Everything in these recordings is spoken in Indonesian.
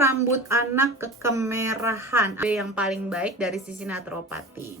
rambut anak kekemerahan? Yang paling baik dari sisi naturopati.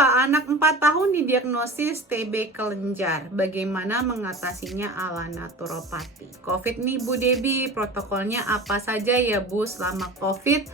Anak 4 tahun didiagnosis TB kelenjar. Bagaimana mengatasinya ala naturopati? COVID nih Bu Debbie, protokolnya apa saja ya Bu selama COVID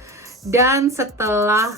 dan setelah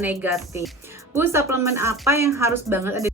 negatif? Bu, suplemen apa yang harus banget ada?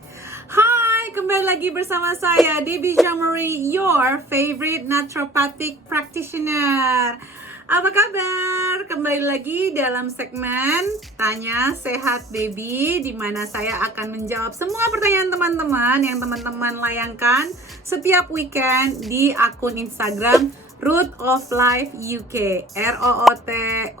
Lagi bersama saya Debbie Jamari, your favorite naturopathic practitioner. Apa kabar? Kembali lagi dalam segmen Tanya Sehat Debbie, di mana saya akan menjawab semua pertanyaan teman-teman yang teman-teman layangkan setiap weekend di akun Instagram Root of Life UK, ROOTOFLIFEUK.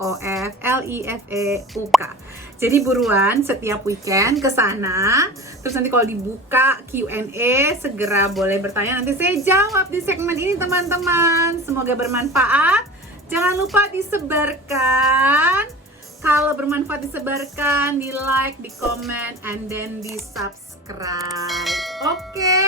Jadi buruan setiap weekend ke sana. Terus nanti kalau dibuka Q&A segera boleh bertanya, nanti saya jawab di segmen ini teman-teman. Semoga bermanfaat. Jangan lupa disebarkan. Kalau bermanfaat disebarkan, di like, di comment, and then di subscribe. Oke,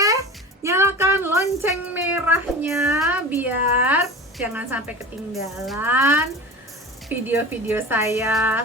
nyalakan lonceng merahnya biar jangan sampai ketinggalan video-video saya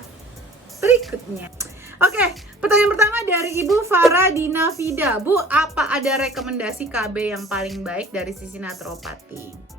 berikutnya. Oke, pertanyaan pertama dari Ibu Farah Dinavida. Bu, apa ada rekomendasi KB yang paling baik dari sisi naturopati?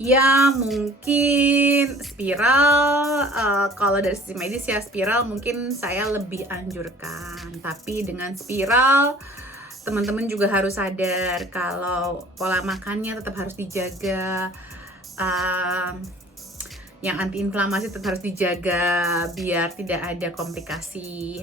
Ya, mungkin spiral. Kalau dari sisi medis ya spiral mungkin saya lebih anjurkan. Tapi dengan spiral, teman-teman juga harus sadar kalau pola makannya tetap harus dijaga. Yang antiinflamasi tetap harus dijaga biar tidak ada komplikasi.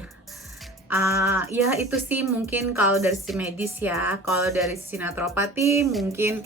Ya itu sih mungkin kalau dari sisi medis ya. Kalau dari sisi naturopati mungkin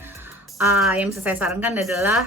yang bisa saya sarankan adalah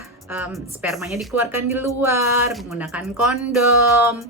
spermanya dikeluarkan di luar, menggunakan kondom,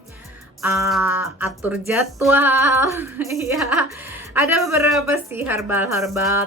atur jadwal. Ya, ada beberapa sih herbal,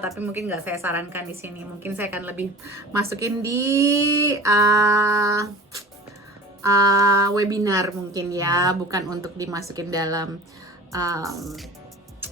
tapi mungkin nggak saya sarankan di sini. Mungkin saya akan lebih masukin di webinar mungkin ya, bukan untuk dimasukin dalam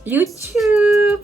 YouTube,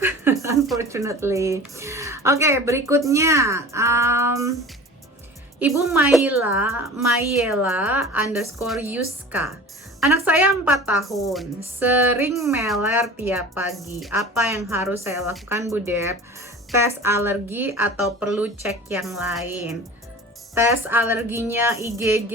unfortunately. Oke, berikutnya Ibu Mayela _ Yuska. Anak saya 4 tahun, sering meler tiap pagi. Apa yang harus saya lakukan Bu Deb? Tes alergi atau perlu cek yang lain? Tes alerginya IgG,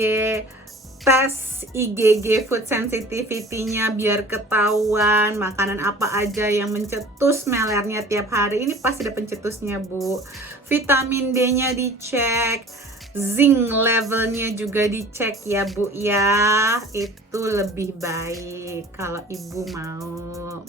tes IgG food sensitivity-nya biar ketahuan makanan apa aja yang mencetus melernya tiap hari. Ini pasti ada pencetusnya Bu. Vitamin D-nya dicek, zinc levelnya juga dicek ya Bu ya. Itu lebih baik kalau Ibu mau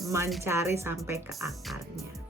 mencari sampai ke akarnya.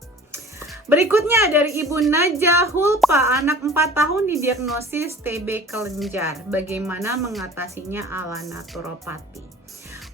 Berikutnya dari Ibu Najah Hulpa, anak 4 tahun didiagnosis TB kelenjar. Bagaimana mengatasinya ala naturopati?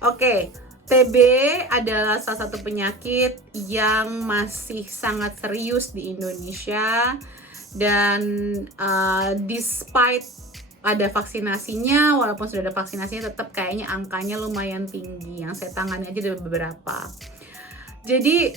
Oke, TB adalah salah satu penyakit yang masih sangat serius di Indonesia. Dan despite ada vaksinasinya, walaupun sudah ada vaksinasinya, tetap kayaknya angkanya lumayan tinggi. Yang saya tangani aja ada beberapa. Jadi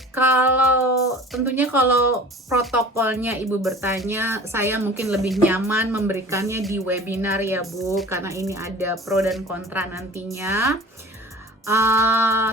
tentunya kalau protokolnya Ibu bertanya, saya mungkin lebih nyaman memberikannya di webinar ya Bu, karena ini ada pro dan kontra nantinya.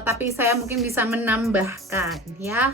Tapi saya mungkin bisa menambahkan ya,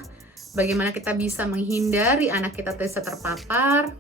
bagaimana kita bisa menghindari anak kita terpapar.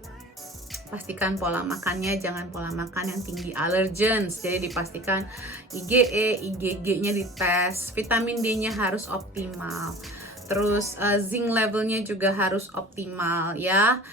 Pastikan pola makannya jangan pola makan yang tinggi allergens. Jadi dipastikan IgE, IgG-nya dites, vitamin D-nya harus optimal. Terus zinc levelnya juga harus optimal ya.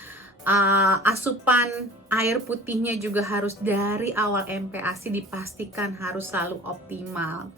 Asupan air putihnya juga harus dari awal MPASI dipastikan harus selalu optimal.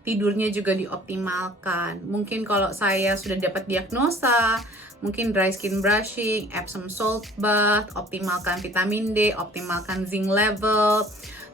Tidurnya juga dioptimalkan. Mungkin kalau saya sudah dapat diagnosa, mungkin dry skin brushing, Epsom salt bath, optimalkan vitamin D, optimalkan zinc level.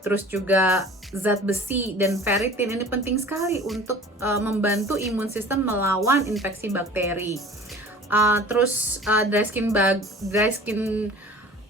Terus juga zat besi dan ferritin ini penting sekali untuk membantu imun sistem melawan infeksi bakteri. Terus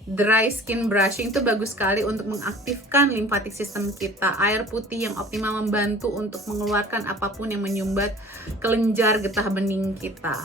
dry skin brushing itu bagus sekali untuk mengaktifkan limfatik sistem kita. Air putih yang optimal membantu untuk mengeluarkan apapun yang menyumbat kelenjar getah bening kita.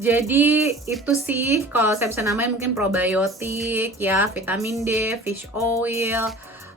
Jadi itu sih kalau saya bisa namain, mungkin probiotik ya, vitamin D, fish oil,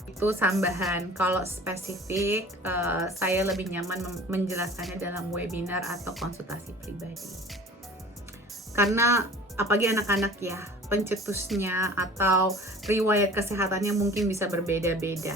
itu tambahan. Kalau spesifik saya lebih nyaman menjelaskannya dalam webinar atau konsultasi pribadi. Karena apalagi anak-anak ya, pencetusnya atau riwayat kesehatannya mungkin bisa berbeda-beda.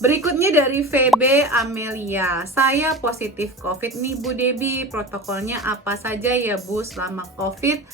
Berikutnya dari VB Amelia, saya positif COVID nih Bu Debbie, protokolnya apa saja ya Bu selama COVID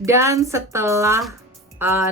dan setelah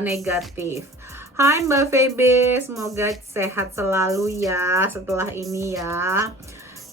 negatif? Hai Mbak VB, semoga sehat selalu ya setelah ini ya.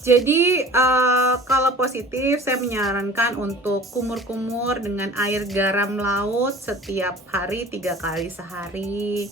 Jadi kalau positif saya menyarankan untuk kumur-kumur dengan air garam laut setiap hari 3 kali sehari.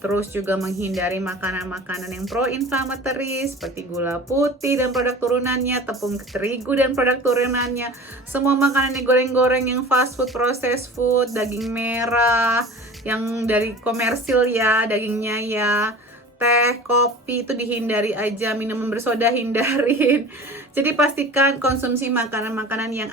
Terus juga menghindari makanan-makanan yang pro-inflammatory seperti gula putih dan produk turunannya, tepung terigu dan produk turunannya, semua makanan yang goreng-goreng, yang fast food, processed food, daging merah, yang dari komersil ya, dagingnya ya. Teh, kopi itu dihindari aja, minuman bersoda hindarin. Jadi pastikan konsumsi makanan-makanan yang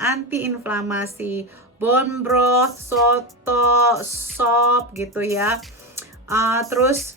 anti-inflamasi, bone broth, soto, sop gitu ya. Terus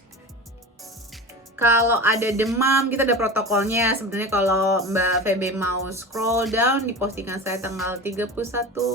kalau ada demam, kita ada protokolnya. Sebenarnya kalau Mbak Febe mau scroll down di postingan saya tanggal 31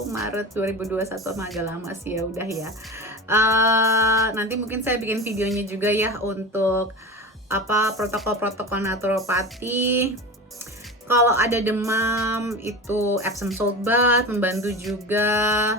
Maret 2021, agak lama sih ya udah ya. Nanti mungkin saya bikin videonya juga ya untuk protokol-protokol naturopati. Kalau ada demam itu Epsom salt bath membantu juga.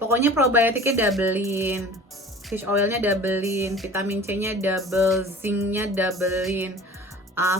Pokoknya probiotiknya doublein, fish oilnya doublein, vitamin C-nya double, zinc-nya doublein,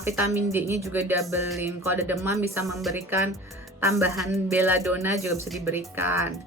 vitamin D-nya juga doublein. Kalau ada demam bisa memberikan tambahan belladonna juga bisa diberikan.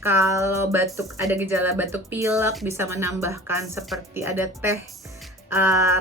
Kalau batuk, ada gejala batuk pilek, bisa menambahkan seperti ada teh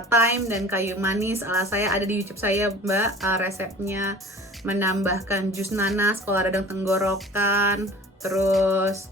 thyme dan kayu manis. Saya ada di YouTube saya Mbak, resepnya menambahkan jus nanas kalau radang tenggorokan. Terus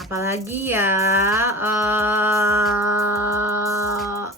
apalagi ya,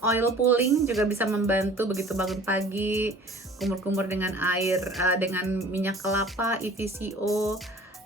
oil pulling juga bisa membantu begitu bangun pagi, kumur-kumur dengan air dengan minyak kelapa EVCO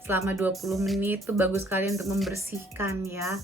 selama 20 menit itu bagus sekali untuk membersihkan ya.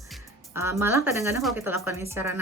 Malah kadang-kadang kalau kita lakukan ini secara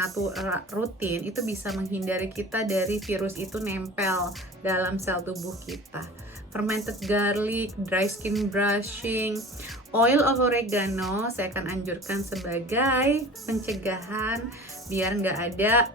rutin itu bisa menghindari kita dari virus itu nempel dalam sel tubuh kita. Fermented garlic, dry skin brushing, oil of oregano saya akan anjurkan sebagai pencegahan biar nggak ada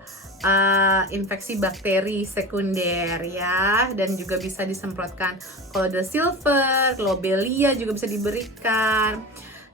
infeksi bakteri sekunder ya, dan juga bisa disemprotkan colloidal silver, lobelia juga bisa diberikan.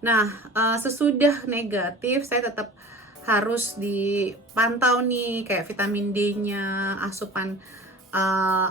Nah, sesudah negatif saya tetap harus dipantau nih kayak vitamin D-nya, asupan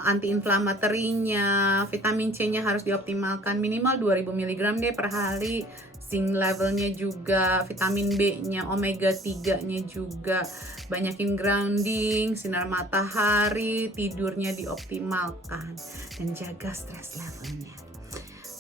anti-inflamatorinya, vitamin C-nya harus dioptimalkan minimal 2000 mg deh per hari. Zinc levelnya juga, vitamin B-nya, omega 3-nya juga. Banyakin grounding, sinar matahari, tidurnya dioptimalkan, dan jaga stress levelnya.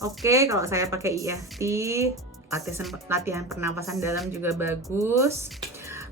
Oke, kalau saya pakai EFT, latihan pernapasan dalam juga bagus.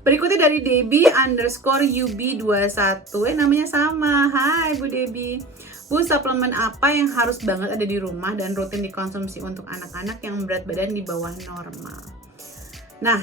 Berikutnya dari Debbie_UB21, namanya sama. Hai Bu Debbie. Bu, suplemen apa yang harus banget ada di rumah dan rutin dikonsumsi untuk anak-anak yang berat badan di bawah normal? Nah,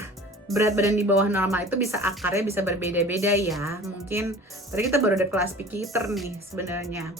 berat badan di bawah normal itu bisa akarnya bisa berbeda-beda ya. Mungkin tadi kita baru ada kelas picky eater nih sebenarnya.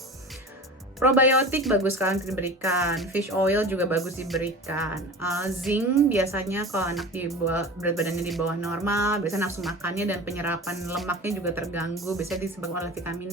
Probiotik bagus sekali diberikan, fish oil juga bagus diberikan. Zinc biasanya kalau anak berat badannya di bawah normal, biasanya nafsu makannya dan penyerapan lemaknya juga terganggu, biasanya disebabkan oleh vitamin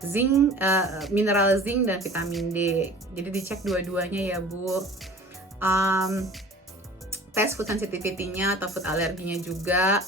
zinc, mineral zinc dan vitamin D. Jadi dicek dua-duanya ya Bu. Tes food sensitivity-nya atau food alerginya juga.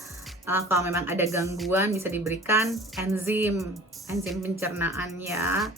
Kalau memang ada gangguan bisa diberikan enzim pencernaan ya.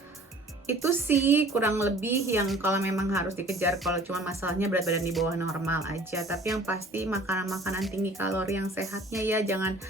Itu sih kurang lebih yang kalau memang harus dikejar, kalau cuma masalahnya berat badan di bawah normal aja. Tapi yang pasti makanan-makanan tinggi kalori yang sehatnya ya, jangan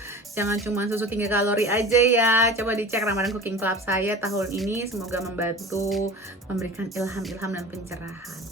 cuma susu tinggi kalori aja ya. Coba dicek Ramadan Cooking Club saya tahun ini, semoga membantu memberikan ilham-ilham dan pencerahan.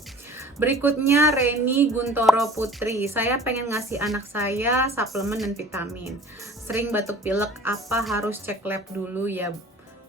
Berikutnya Reni Guntoro Putri, saya pengen ngasih anak saya suplemen dan vitamin, sering batuk pilek, apa harus cek lab dulu ya?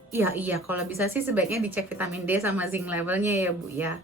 Iya, kalau bisa sih sebaiknya dicek vitamin D sama zinc levelnya ya Bu ya.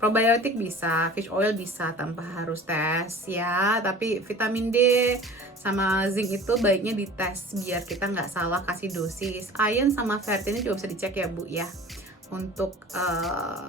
Probiotik bisa, fish oil bisa tanpa harus tes ya. Tapi vitamin D sama zinc itu baiknya dites biar kita nggak salah kasih dosis. Iron sama ferritin juga bisa dicek ya Bu ya. Untuk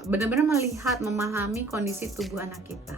benar-benar melihat, memahami kondisi tubuh anak kita.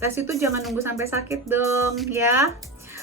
Tes itu jangan nunggu sampai sakit dong ya.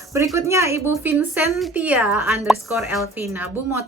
Berikutnya Ibu Vincentia _Elvina. Bu mau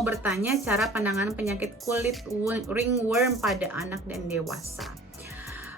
bertanya cara penanganan penyakit kulit ringworm pada anak dan dewasa.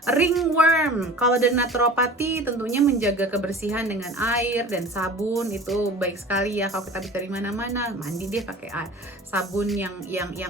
Ringworm, kalau dari naturopati tentunya menjaga kebersihan dengan air dan sabun itu baik sekali ya. Kalau kita bisa dari mana-mana, mandi deh pakai sabun yang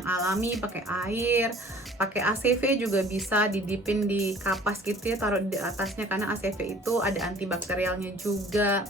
alami, pakai air, pakai ACV juga bisa didipin di kapas gitu ya, taruh di atasnya karena ACV itu ada antibakterialnya juga.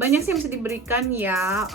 Banyak sih yang bisa diberikan ya,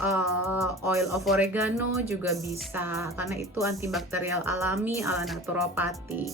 oil of oregano juga bisa karena itu antibakterial alami ala naturopati.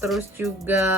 Terus juga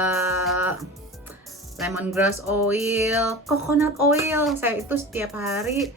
lemongrass oil, coconut oil. Saya itu setiap hari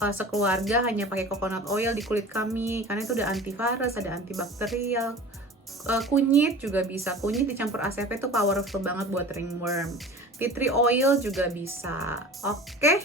sekeluarga hanya pakai coconut oil di kulit kami karena itu ada antivirus, ada antibakterial. Kunyit juga bisa, kunyit dicampur ACV itu powerful banget buat ringworm. Tea tree oil juga bisa. Oke.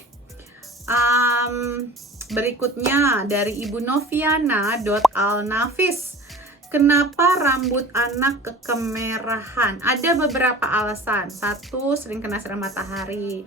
Berikutnya dari Ibu Noviana.alnafis. Kenapa rambut anak kemerahan? Ada beberapa alasan. Satu, sering kena sinar matahari.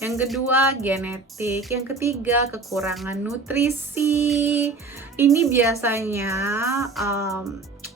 Yang kedua, genetik. Yang ketiga, kekurangan nutrisi. Ini biasanya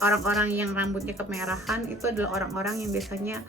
orang-orang yang rambutnya kemerahan itu adalah orang-orang yang biasanya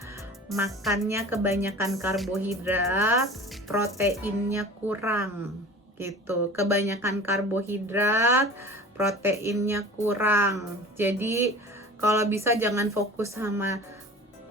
makannya kebanyakan karbohidrat, proteinnya kurang gitu. Kebanyakan karbohidrat, proteinnya kurang. Jadi kalau bisa jangan fokus sama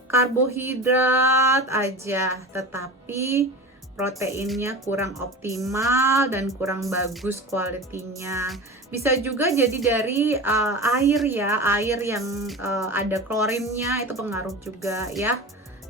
karbohidrat aja, tetapi proteinnya kurang optimal dan kurang bagus kualitinya. Bisa juga jadi dari air ya, air yang ada klorinnya itu pengaruh juga ya.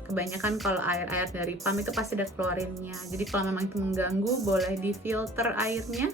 Kebanyakan kalau air dari pam itu pasti ada klorinnya. Jadi kalau memang itu mengganggu, boleh difilter airnya.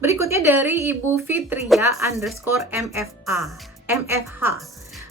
Berikutnya dari Ibu Fitria _MFH.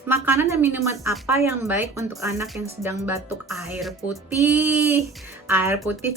Makanan dan minuman apa yang baik untuk anak yang sedang batuk? Air putih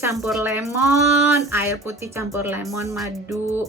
campur lemon, madu,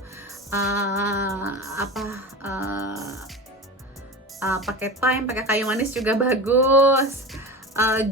pakai thyme, pakai kayu manis juga bagus.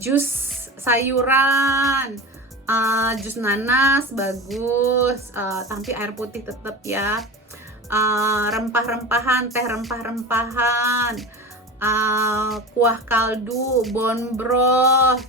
Jus sayuran, jus nanas bagus, tapi air putih tetap ya. Rempah-rempahan, teh rempah-rempahan, kuah kaldu, bone broth,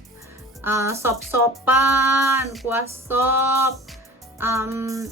sop-sopan, kuah sop,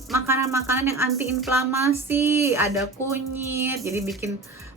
makanan-makanan yang anti-inflamasi, ada kunyit, jadi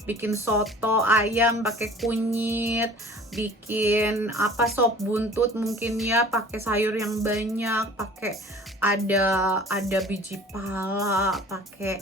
bikin soto ayam pakai kunyit, bikin sop buntut mungkin ya pakai sayur yang banyak, pakai ada biji pala, pakai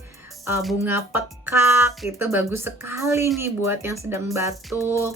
bunga pekak, itu bagus sekali nih buat yang sedang batuk.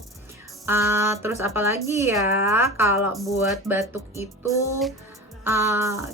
Terus apalagi ya, kalau buat batuk itu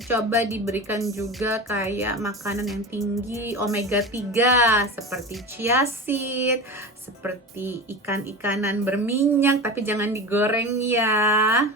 coba diberikan juga kayak makanan yang tinggi omega 3 seperti chia seed, seperti ikan-ikanan berminyak, tapi jangan digoreng ya.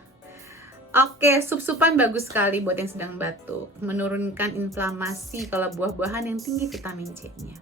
Oke, sup-supan bagus sekali buat yang sedang batuk, menurunkan inflamasi kalau buah-buahan yang tinggi vitamin C-nya.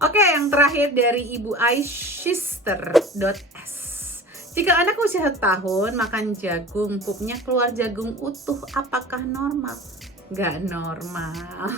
Oke, yang terakhir dari Ibu Aishister.s. Jika anak usia 1 tahun makan jagung, pupnya keluar jagung utuh, apakah normal? Gak normal.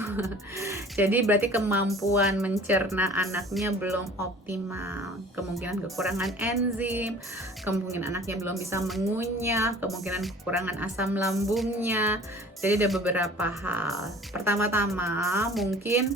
Jadi berarti kemampuan mencerna anaknya belum optimal. Kemungkinan kekurangan enzim, kemungkinan anaknya belum bisa mengunyah, kemungkinan kekurangan asam lambungnya. Jadi ada beberapa hal. Pertama-tama mungkin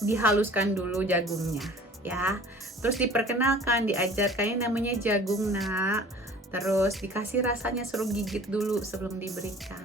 dihaluskan dulu jagungnya ya. Terus diperkenalkan, diajarkan yang namanya jagung nak. Terus dikasih rasanya, suruh gigit dulu sebelum diberikan.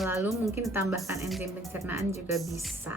Lalu mungkin tambahkan enzim pencernaan juga bisa.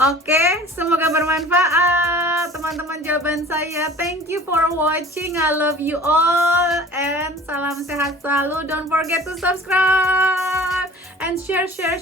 Oke, semoga bermanfaat teman-teman jawaban saya. Thank you for watching. I love you all and salam sehat selalu. Don't forget to subscribe and share.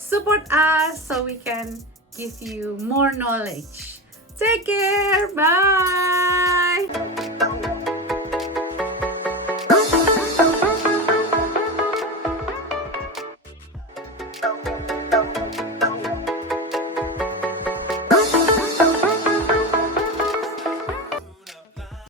Support us so we can give you more knowledge. Take care. Bye.